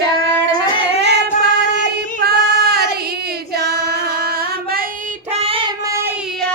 चढ़े पारी पारी जहाँ बैठे मैया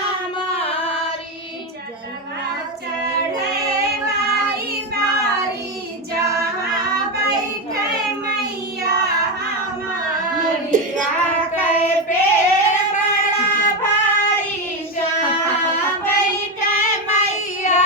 हमारी जलवा चढ़े बारी बारी जहाँ बैठे मैया हमारी निबिया के पेड़ बड़ा भारी जहाँ बैठे मैया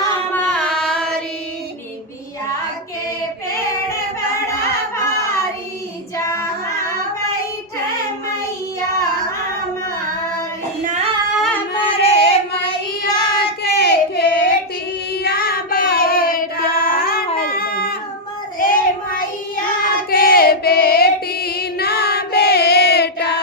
हमारी निबिया के पेड़ बड़ा भारी जहाँ बैठे मैया हमारी नाम रे मैया के खेतिया बेटा हमरे मैया के बेटी ना बेटा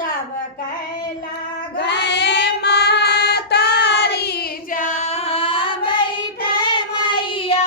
सब कैला गए महतारी जहाँ बैठे मैया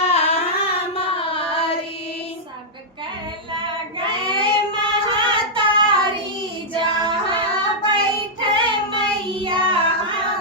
हमारी सब कैला गए महतारी जहाँ बैठे मैया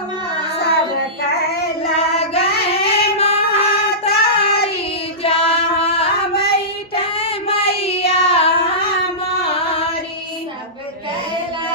सब हमारी कैला गए महतारी जहाँ बैठे मैया हमारी सब कैला